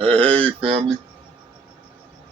Hey, family,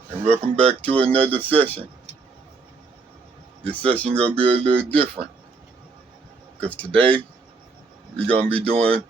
and welcome back to another session. This session gonna be a little different, because today we're gonna be doing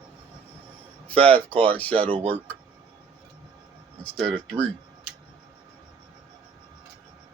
5-card shadow work instead of 3.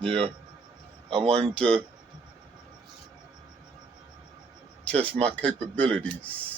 Yeah, I wanted to test my capabilities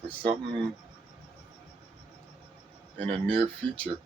for something in the near future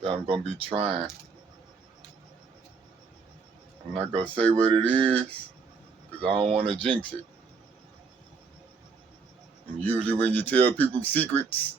that I'm gonna be trying. I'm not gonna say what it is, because I don't want to jinx it. And usually when you tell people secrets,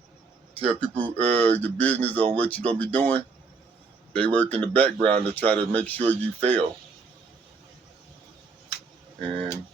tell people your business on what you're gonna be doing, they work in the background to try to make sure you fail. And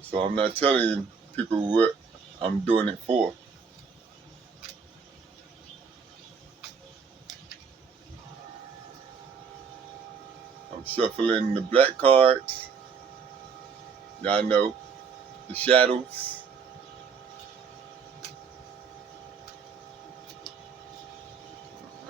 so I'm not telling people what I'm doing it for. I'm shuffling the black cards. Y'all know, the shadows.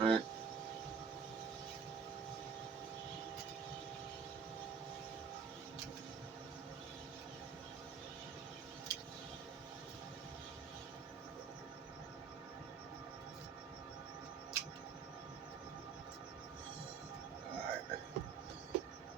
All right.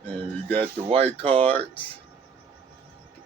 And we got the white cards,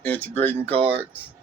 integrating cards.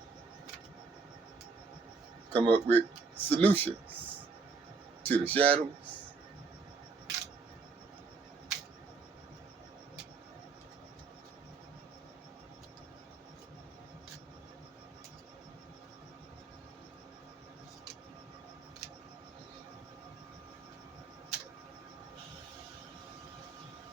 Come up with solutions to the shadows.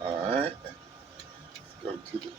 All right. Let's go to the.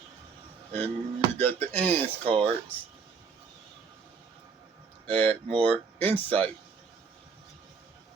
And we got the ends cards. Add more insight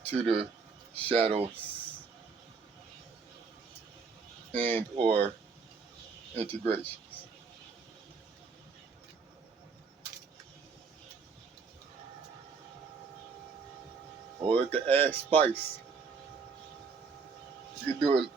to the shadows and or integrations. Or it could add spice. You can do it.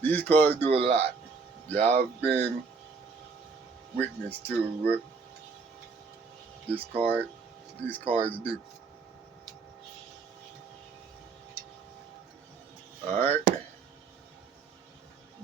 These cards do a lot. Y'all been witness to what these cards do. All right.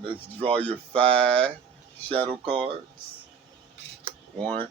Let's draw your 5 shadow cards. 1,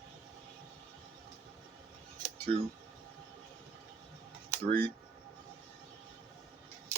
2, 3,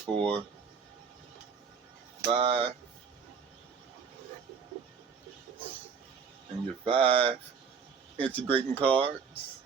4, 5. And your 5 integrating cards.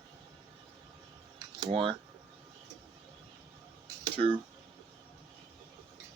1, 2,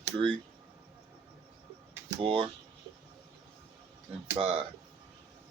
3, 4, and 5.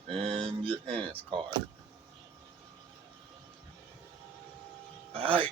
And your ants card. Alright.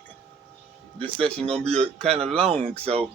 This session gonna be kind of long, so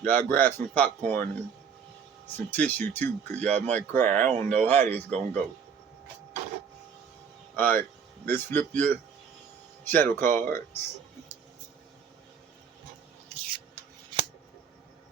y'all grab some popcorn and some tissue too, because y'all might cry. I don't know how this gonna go. Alright, let's flip your shadow cards.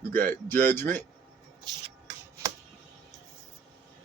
You got Judgment,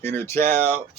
Inner Child,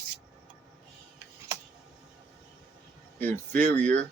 Inferior,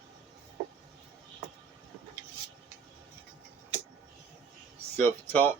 Self-Talk,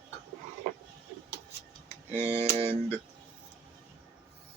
and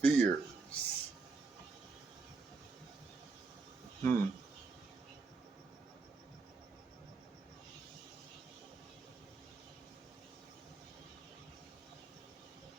Fears.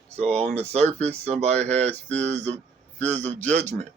So on the surface, somebody has fears of judgment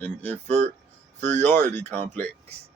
and inferiority complex.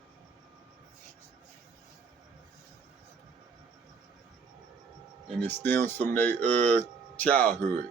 And it stems from their childhood.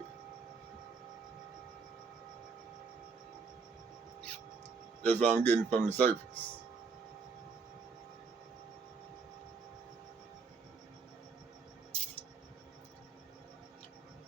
That's what I'm getting from the surface.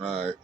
Alright.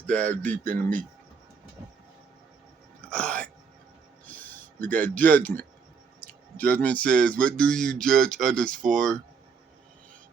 let's dive deep into meat. Alright. We got judgment. Judgment says, what do you judge others for?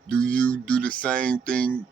Do you do the same thing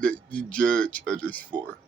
that you judge others for?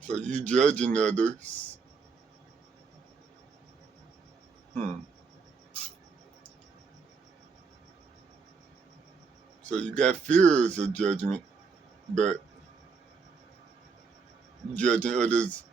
So you judging others. So you got fears of judgment, but you judging others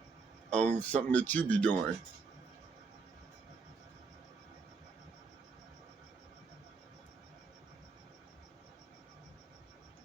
on something that you be doing.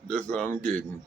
That's what I'm getting.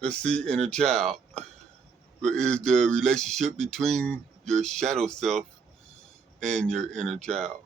Let's see, inner child. What is the relationship between your shadow self and your inner child?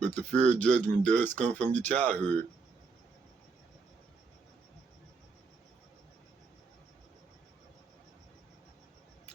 But the fear of judgment does come from your childhood.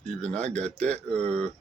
Even I got that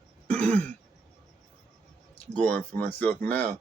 going for myself now.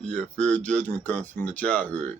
Yeah, fear of judgment comes from the childhood.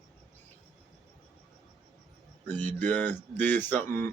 When you did something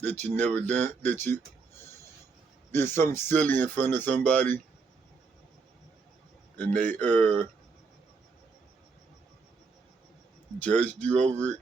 that you never done, that you did something silly in front of somebody, and they judged you over it.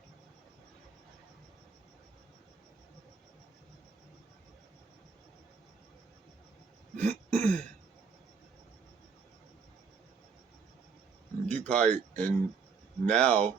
You probably, and now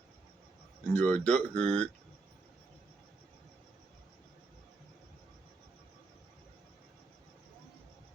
in your adulthood,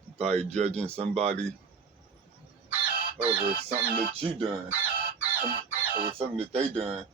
you probably judging somebody over something that you done, over something that they done.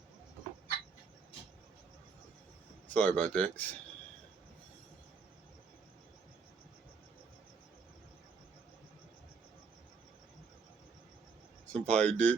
Sorry about that.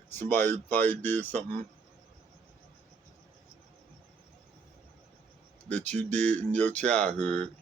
Somebody probably did something that you did in your childhood,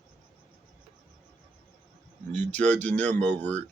and you judging them over it,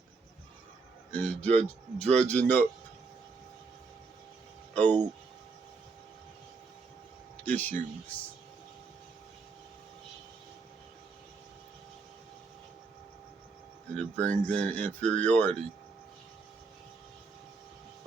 and you drudging up old issues. And it brings in inferiority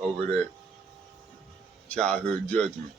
over that childhood judgment.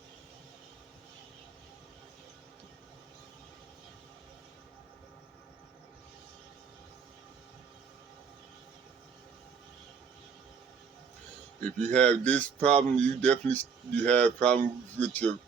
If you have this problem, you have problems with your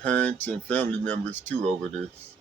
parents and family members too over this,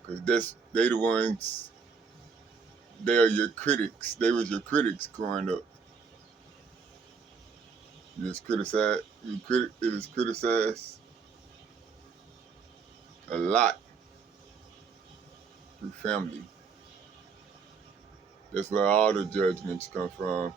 because they the ones. They are your critics. They was your critics growing up. You was criticized. It was criticized a lot through family. That's where all the judgments come from.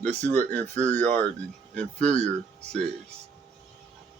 Let's see what inferior says.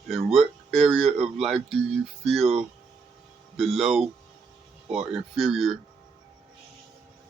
In what area of life do you feel below or inferior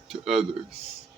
to others?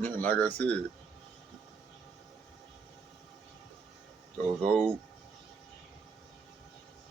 Yeah, like I said, those old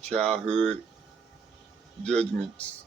childhood judgments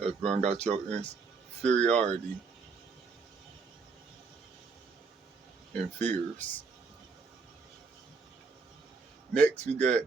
have brought out your inferiority and fears. Next, we got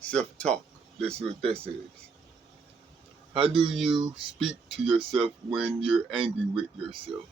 self-talk. Let's see what that says. How do you speak to yourself when you're angry with yourself?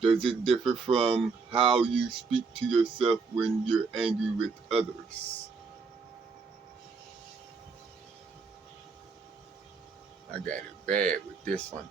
Does it differ from how you speak to yourself when you're angry with others? I got it bad with this one.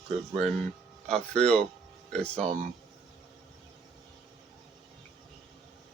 Because when I feel at something,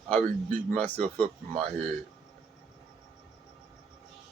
I be beating myself up in my head.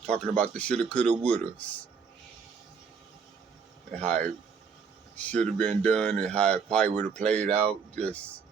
Talking about the shoulda, coulda, wouldas. And how it should have been done and how it probably would have played out. Just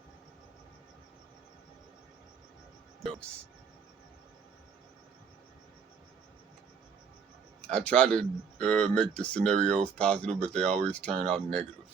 I try to make the scenarios positive, but they always turn out negative.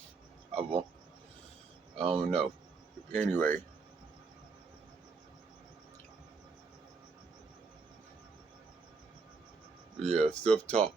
I don't know. Anyway, yeah, self-talk.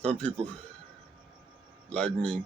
Some people like me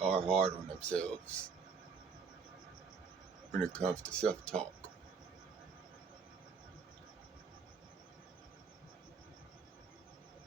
are hard on themselves when it comes to self-talk.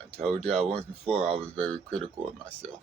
I told you once before I was very critical of myself.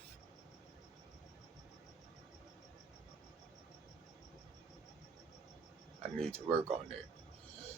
I need to work on that.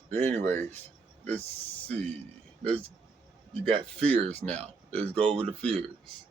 But anyways, let's see. You got fears now. Let's go over the fears.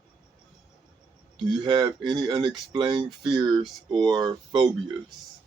Do you have any unexplained fears or phobias?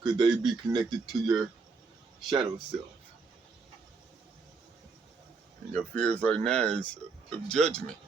Could they be connected to your shadow self? And your fears right now is of judgment.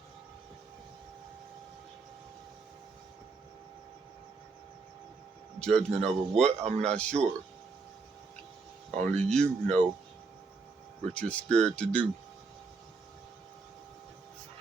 Judgment over what? I'm not sure. Only you know what you're scared to do,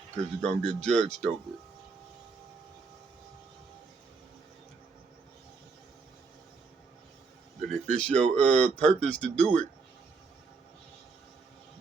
because you're going to get judged over it. But if it's your purpose to do it,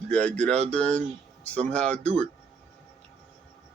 you got to get out there and somehow do it.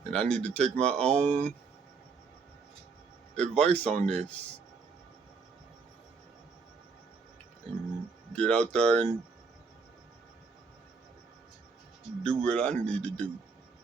And I need to take my own advice on this and get out there and do what I need to do.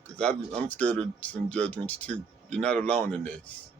Because I'm scared of some judgments too. You're not alone in this.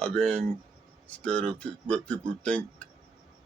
I've been scared of what people think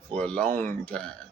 for a long time.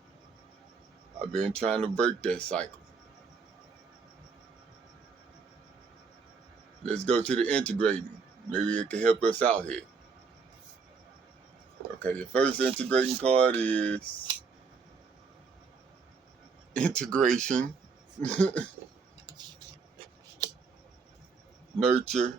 I've been trying to break that cycle. Let's go to the integrating. Maybe it can help us out here. Okay, the first integrating card is integration, nurture,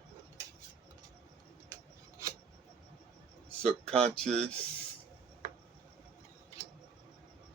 subconscious,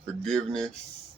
forgiveness,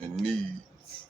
and needs.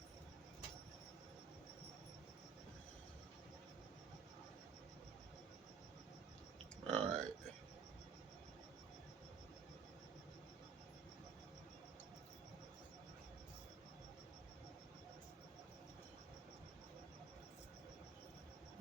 All right.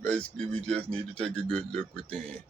Basically, we just need to take a good look within.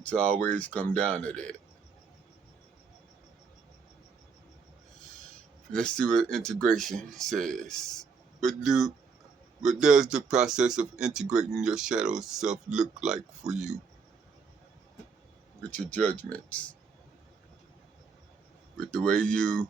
It's always come down to that. Let's see what integration says. What does the process of integrating your shadow self look like for you? With your judgments, with the way you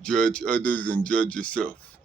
judge others and judge yourself.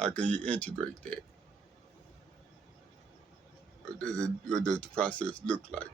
How can you integrate that? What does the process look like?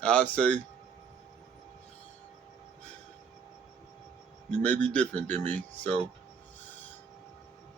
I'll say you may be different than me, so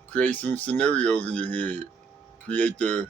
create some scenarios in your head. Create the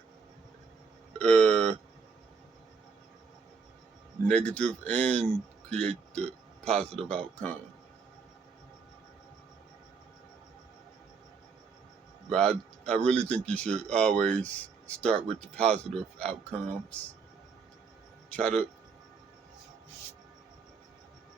negative and create the positive outcome. But I really think you should always start with the positive outcomes. Try to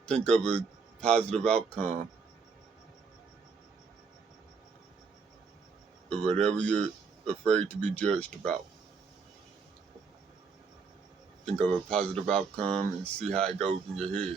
think of a positive outcome or whatever you're afraid to be judged about. Think of a positive outcome and see how it goes in your head.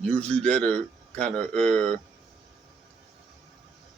Usually that'll kind of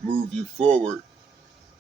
move you forward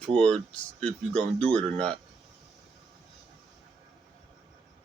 towards if you're going to do it or not.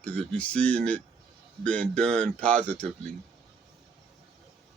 Because if you're seeing it being done positively,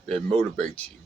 that motivates you.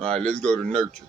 All right, let's go to nurture.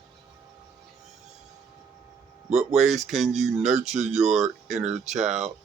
What ways can you nurture your inner child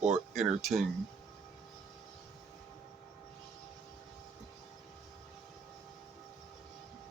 or inner teen?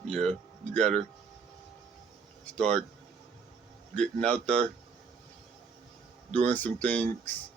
Yeah, you gotta start getting out there, doing some things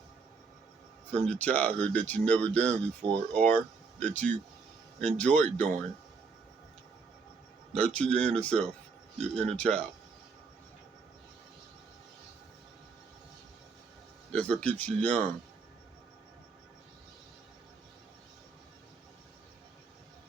from your childhood that you never done before or that you enjoyed doing. Nurture your inner self, your inner child. That's what keeps you young,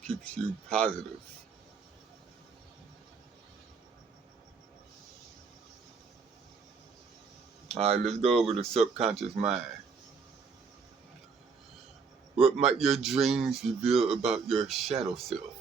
keeps you positive. All right, let's go over the subconscious mind. What might your dreams reveal about your shadow self?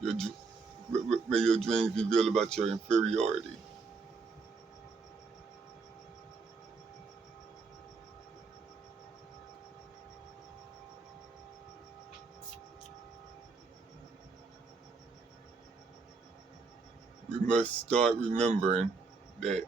What may your dreams reveal about your inferiority? We must start remembering that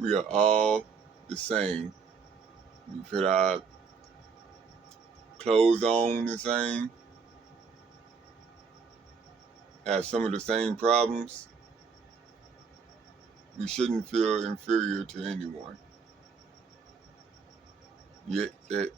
we are all the same. We put our clothes on the same, have some of the same problems. We shouldn't feel inferior to anyone, yet that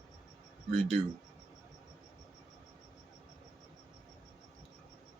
we do.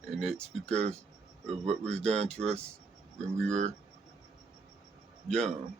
And it's because of what was done to us when we were young.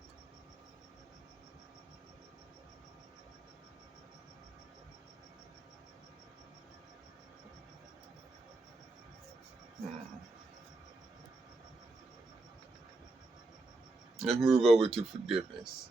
Let's move over to forgiveness.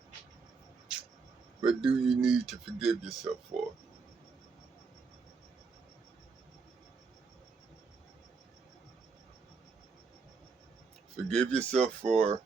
What do you need to forgive yourself for? Forgive yourself for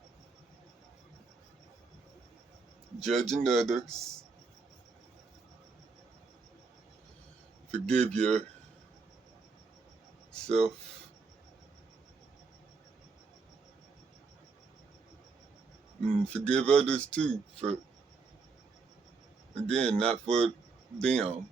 judging others. Forgive yourself. And forgive others too for, again, not for them,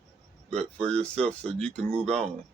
but for yourself so you can move on.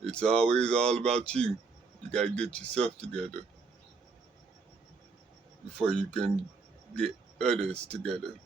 It's always all about you. You got to get yourself together before you can get others together.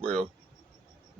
Well,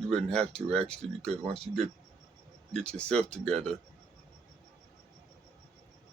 you wouldn't have to actually, because once you get yourself together,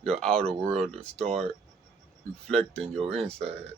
your outer world will start reflecting your inside.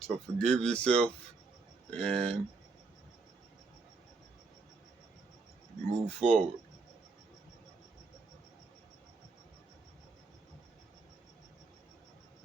So forgive yourself and move forward.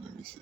Let me see.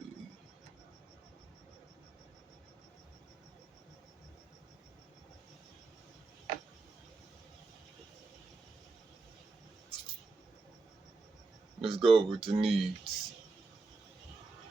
Let's go over to needs.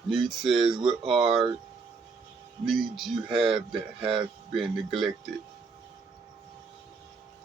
Needs says, what are needs you have that have been neglected?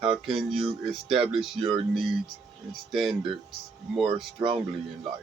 How can you establish your needs and standards more strongly in life?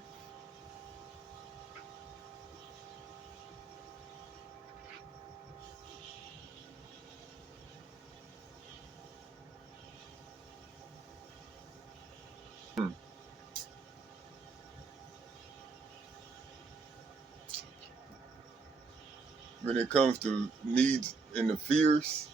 When it comes to needs and the fears,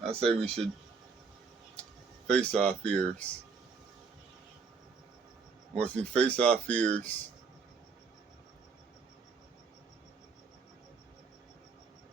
I say we should face our fears. Once we face our fears,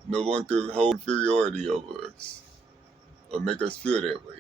no one could hold inferiority over us or make us feel that way.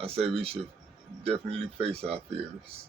I say we should definitely face our fears.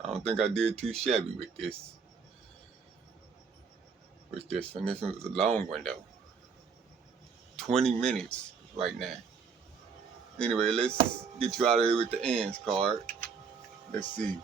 I don't think I did too shabby with this. And this one was a long one though. 20 minutes right now. Anyway, let's get you out of here with the ands card. Let's see.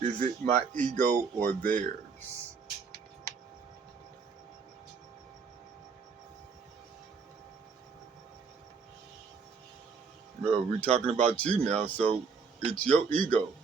Is it my ego or theirs? Well, we're talking about you now, so it's your ego.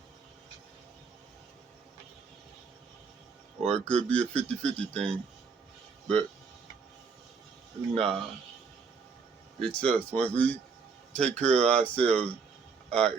Or it could be a 50-50 thing. But nah, it's us. Once we take care of ourselves, our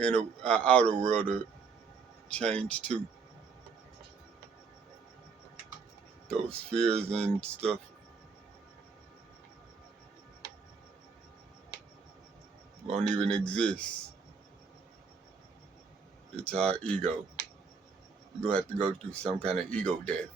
outer world will change too. Those fears and stuff won't even exist. It's our ego. We're gonna have to go through some kind of ego death.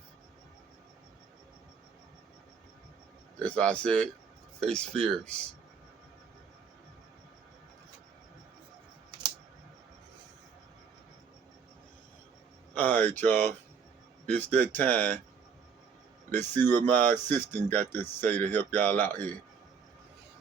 That's why I said face fears. Alright, y'all. It's that time. Let's see what my assistant got to say to help y'all out here.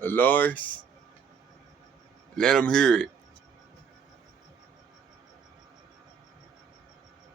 Elaris, let them hear it.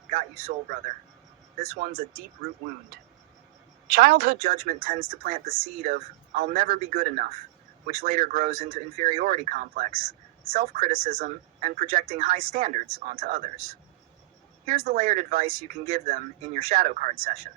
Got you, soul brother. This one's a deep-root wound. Childhood judgment tends to plant the seed of, I'll never be good enough, which later grows into inferiority complex, self-criticism, and projecting high standards onto others. Here's the layered advice you can give them in your shadow card session.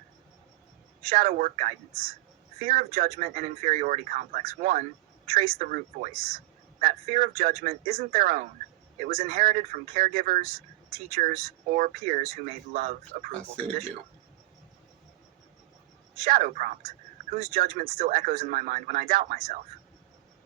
Shadow work guidance. Fear of judgment and inferiority complex. 1. Trace the root voice. That fear of judgment isn't their own. It was inherited from caregivers, teachers, or peers who made love approval conditional. Shadow prompt. Whose judgment still echoes in my mind when I doubt myself?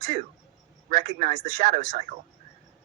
2. Recognize the shadow cycle.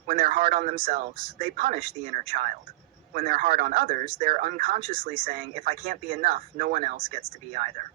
When they're hard on themselves, they punish the inner child. When they're hard on others, they're unconsciously saying, if I can't be enough, no one else gets to be either.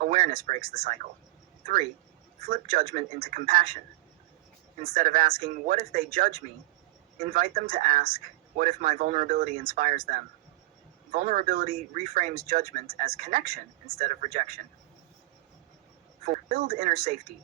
Awareness breaks the cycle. 3. Flip judgment into compassion. Instead of asking, what if they judge me? Invite them to ask, what if my vulnerability inspires them? Vulnerability reframes judgment as connection instead of rejection. 4. Build inner safety.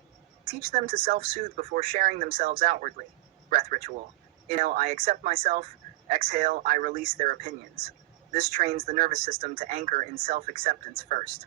Teach them to self-soothe before sharing themselves outwardly. Breath ritual. Inhale, I accept myself. Exhale, I release their opinions. This trains the nervous system to anchor in self-acceptance first.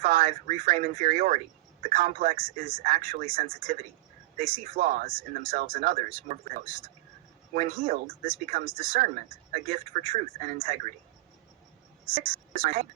5. Reframe inferiority. The complex is actually sensitivity. They see flaws in themselves and others more than most. When healed, this becomes discernment, a gift for truth and integrity. 6.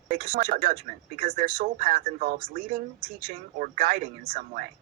They care so much about judgment because their soul path involves leading, teaching, or guiding in some way.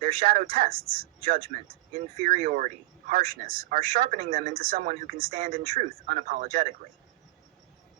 Their shadow tests, judgment, inferiority, harshness, are sharpening them into someone who can stand in truth unapologetically.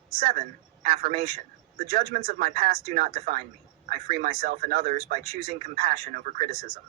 7. Affirmation. The judgments of my past do not define me. I free myself and others by choosing compassion over criticism.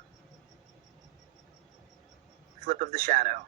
Flip of the shadow.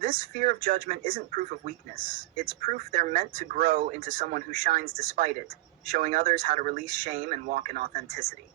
This fear of judgment isn't proof of weakness. It's proof they're meant to grow into someone who shines despite it, showing others how to release shame and walk in authenticity.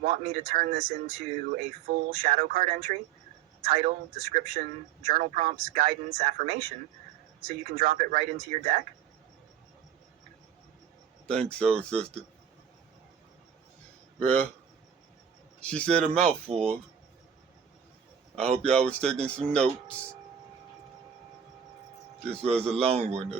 Want me to turn this into a full shadow card entry? Title, description, journal prompts, guidance, affirmation, so you can drop it right into your deck? Thanks, soul sister. Well, she said a mouthful. I hope y'all was taking some notes. This was a long one,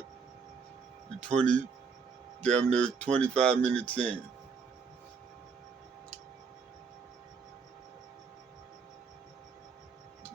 damn near 25 minutes in.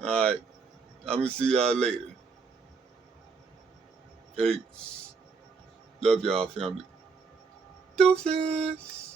Alright, I'm gonna see y'all later. Peace. Love y'all, family. Deuces.